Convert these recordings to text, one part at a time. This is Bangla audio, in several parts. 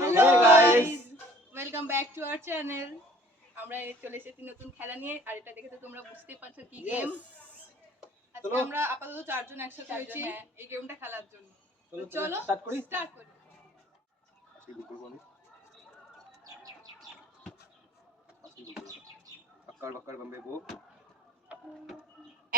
Hello guys, welcome back to our channel. আমরা চলে এসেছি নতুন খেলা নিয়ে, আর এটা দেখে তো তোমরা বুঝতেই পারছো কি গেম। আজকে আমরা আপাতত চারজন একসাথে হয়েছি এই গেমটা খেলার জন্য। চলো স্টার্ট করি।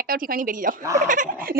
একটাও ঠিক হয়নি, বেরিয়ে যাও।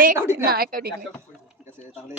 নেক্সট, না একটাও ঠিক নেই। ঠিক আছে তাহলে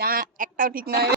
না একটাও ঠিক নয়।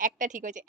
একটা ঠিক হয়েছে।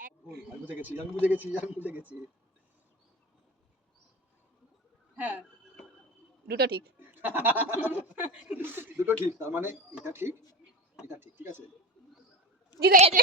আমি বুঝে গেছি। হ্যাঁ, দুটো ঠিক। দুটো ঠিক, তার মানে এটা ঠিক, ঠিক আছে। ঠিক হয়ে গেছে।